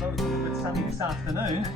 although it's a little bit sunny this afternoon,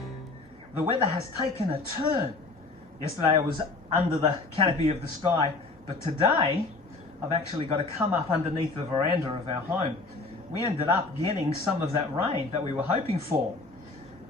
the weather has taken a turn. Yesterday I was under the canopy of the sky, but today I've actually got to come up underneath the veranda of our home. We ended up getting some of that rain that we were hoping for.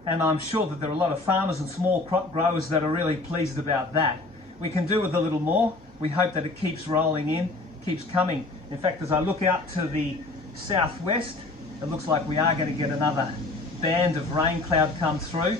And I'm sure that there are a lot of farmers and small crop growers that are really pleased about that. We can do with a little more. We hope that it keeps rolling in, keeps coming. In fact, as I look out to the southwest, it looks like we are going to get another band of rain cloud come through,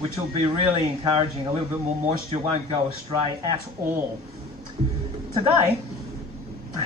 which will be really encouraging. A little bit more moisture won't go astray at all. Today,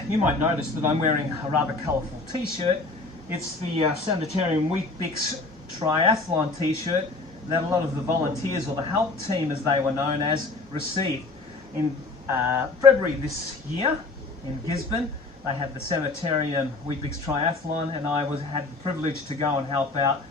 you might notice that I'm wearing a rather colourful t-shirt. It's the Sanitarium Weet-Bix triathlon t-shirt that a lot of the volunteers, or the help team as they were known as, received. In February this year in Gisborne, they had the Sanitarium Weet-Bix triathlon, and I had the privilege to go and help out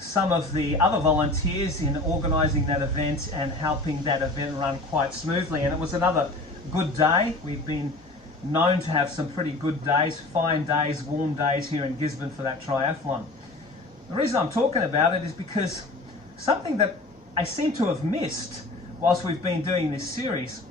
some of the other volunteers in organising that event and helping that event run quite smoothly. And it was another good day. We've been known to have some pretty good days, fine days, warm days here in Gisborne for that triathlon. The reason I'm talking about it is because something that I seem to have missed whilst we've been doing this series.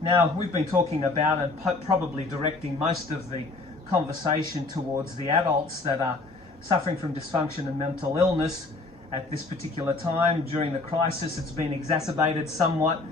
Now, we've been talking about and probably directing most of the conversation towards the adults that are suffering from dysfunction and mental illness at this particular time. During the crisis, it's been exacerbated somewhat,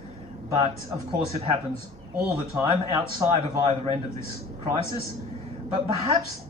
but of course it happens all the time outside of either end of this crisis. But perhaps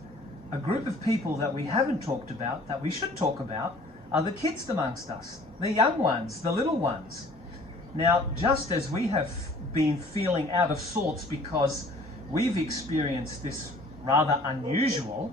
a group of people that we haven't talked about, that we should talk about, are the kids amongst us, the young ones, the little ones. Now, just as we have been feeling out of sorts because we've experienced this rather unusual,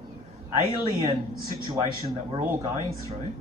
alien situation that we're all going through,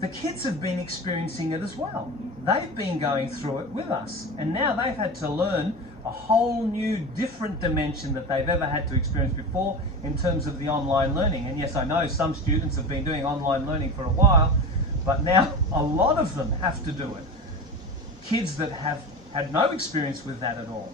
the kids have been experiencing it as well. They've been going through it with us, and now they've had to learn a whole new different dimension that they've ever had to experience before in terms of the online learning. And yes, I know some students have been doing online learning for a while, but now a lot of them have to do it. Kids that have had no experience with that at all.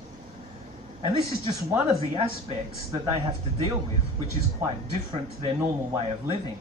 And this is just one of the aspects that they have to deal with, which is quite different to their normal way of living.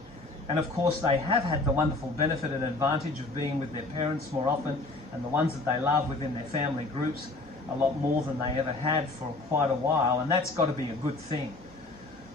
And of course, they have had the wonderful benefit and advantage of being with their parents more often, and the ones that they love within their family groups a lot more than they ever had for quite a while, and that's got to be a good thing.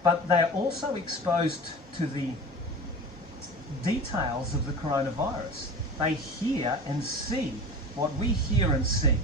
But they're also exposed to the details of the coronavirus. They hear and see what we hear and see,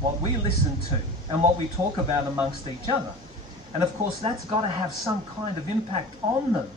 what we listen to, and what we talk about amongst each other. And of course, that's got to have some kind of impact on them.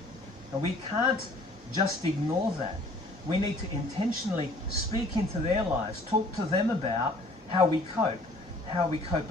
And we can't just ignore that. We need to intentionally speak into their lives, talk to them about how we cope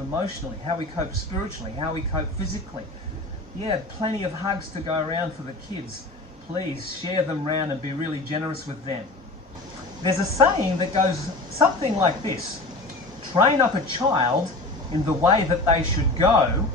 emotionally, how we cope spiritually, how we cope physically. Yeah, plenty of hugs to go around for the kids. Please share them around and be really generous with them. There's a saying that goes something like this: train up a child in the way that they should go,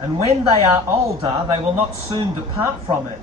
and when they are older, they will not soon depart from it.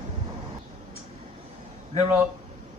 There are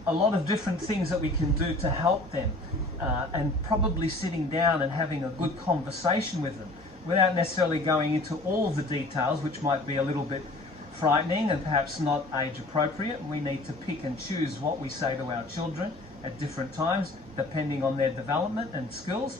a lot of different things that we can do to help them, and probably sitting down and having a good conversation with them without necessarily going into all the details, which might be a little bit frightening and perhaps not age appropriate. We need to pick and choose what we say to our children at different times, depending on their development and skills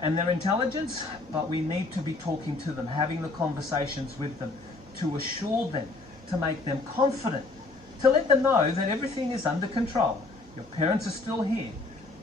and their intelligence, but we need to be talking to them, having the conversations with them, to assure them, to make them confident, to let them know that everything is under control. Your parents are still here.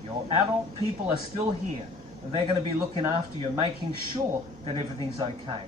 Your adult people are still here. They're going to be looking after you, making sure that everything's okay.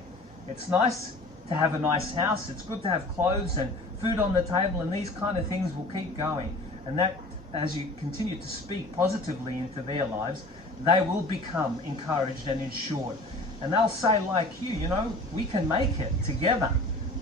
It's nice to have a nice house. It's good to have clothes and food on the table, and these kind of things will keep going. And that, as you continue to speak positively into their lives, they will become encouraged and ensured. And they'll say like you know, we can make it together,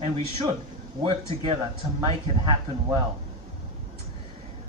and we should work together to make it happen well.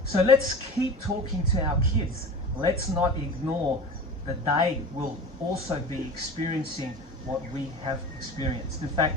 So let's keep talking to our kids. Let's not ignore that they will also be experiencing what we have experienced. In fact,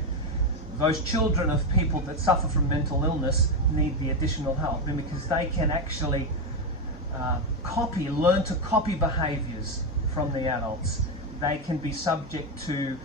those children of people that suffer from mental illness need the additional help, and because they can actually learn to copy behaviours from the adults. They can be subject to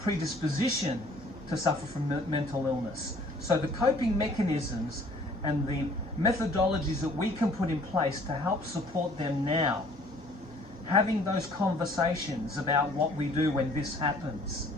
predisposition to suffer from mental illness. So the coping mechanisms and the methodologies that we can put in place to help support them now. Having those conversations about what we do when this happens,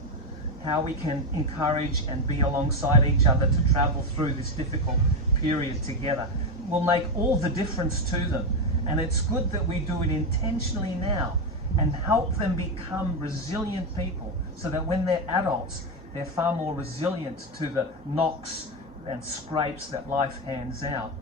how we can encourage and be alongside each other to travel through this difficult period together, will make all the difference to them. And it's good that we do it intentionally now and help them become resilient people, so that when they're adults, they're far more resilient to the knocks and scrapes that life hands out,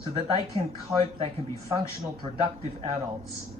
so that they can cope, they can be functional, productive adults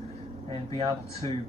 and be able to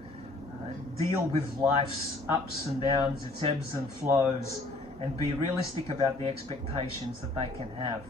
deal with life's ups and downs, its ebbs and flows, and be realistic about the expectations that they can have.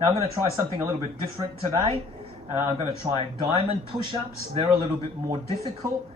Now I'm going to try something a little bit different today. I'm going to try diamond push-ups. They're a little bit more difficult.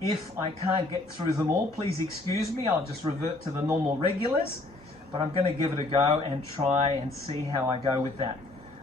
If I can't get through them all, please excuse me. I'll just revert to the normal regulars, but I'm going to give it a go and try and see how I go with that.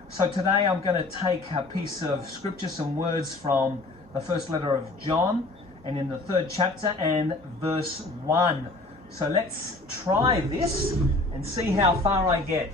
So today I'm going to take a piece of scripture, some words from the first letter of John, and in the 3rd chapter and verse 1. So let's try this and see how far I get.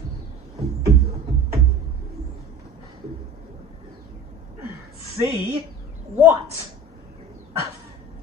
See what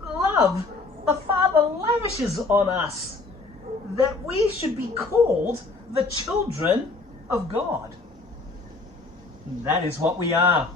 love the Father lavishes on us, that we should be called the children of God. That is what we are.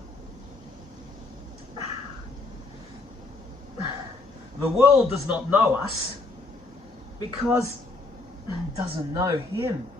The world does not know us because it doesn't know Him.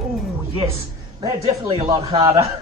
Oh, yes, they're definitely a lot harder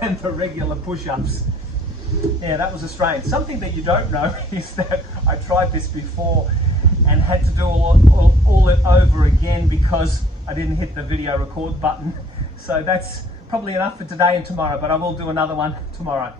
than the regular push-ups. Yeah, that was a strain. Something that you don't know is that I tried this before and had to do all it over again because I didn't hit the video record button. So that's probably enough for today and tomorrow, but I will do another one tomorrow.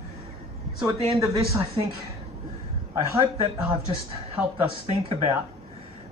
So at the end of this, I hope that I've just helped us think about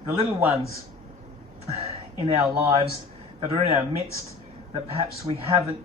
the little ones in our lives that are in our midst, that perhaps we haven't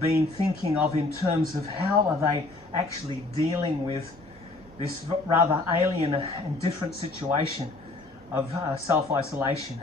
been thinking of in terms of how are they actually dealing with this rather alien and different situation of self-isolation.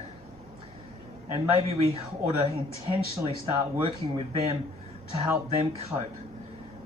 And maybe we ought to intentionally start working with them to help them cope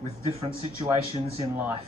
with different situations in life.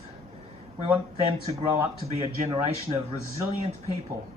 We want them to grow up to be a generation of resilient people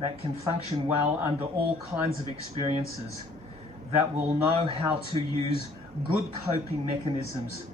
that can function well under all kinds of experiences, that will know how to use good coping mechanisms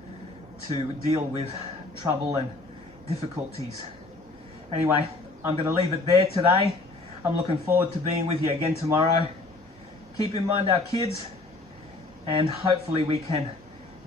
to deal with trouble and difficulties. Anyway, I'm going to leave it there today. I'm looking forward to being with you again tomorrow. Keep in mind our kids, and hopefully we can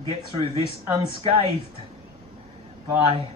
get through this unscathed. Bye.